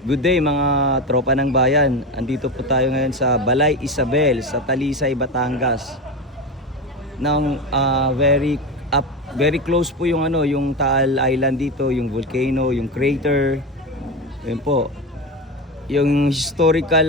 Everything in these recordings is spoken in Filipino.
Good day mga tropa ng bayan. Andito po tayo ngayon sa Balay Isabel sa Talisay, Batangas. Very close po yung yung Taal Island dito, yung volcano, yung crater. Yun po. Yung historical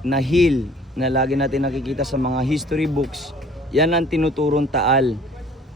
na hill na lagi natin nakikita sa mga history books. Yan ang tinuturong Taal.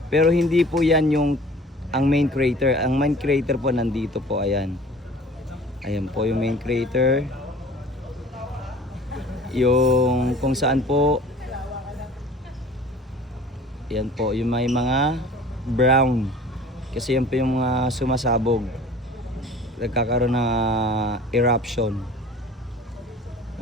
Pero hindi po yan ang main crater. Ang main crater po nandito po, ayan. Ayan po yung main crater. Yung kung saan po, yan po, yung may mga brown. Kasi yan po yung mga sumasabog. Nagkakaroon ng eruption.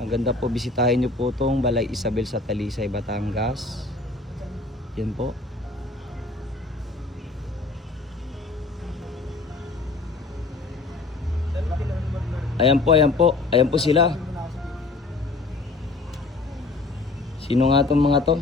Ang ganda po, bisitahin nyo po itong Balay Isabel sa Talisay, Batangas. Yan po. Ayan po, ayan po. Ayan po sila. Sino nga itong mga to?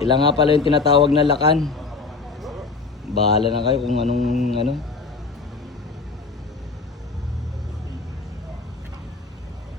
Sila nga pala yung tinatawag na lakan. Bahala na kayo kung anong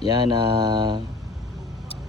Yan,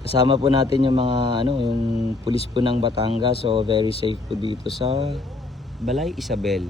kasama po natin yung mga yung pulis po ng Batangas. So very safe po dito sa Balay Isabel.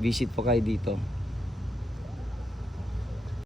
Visit po kayo dito.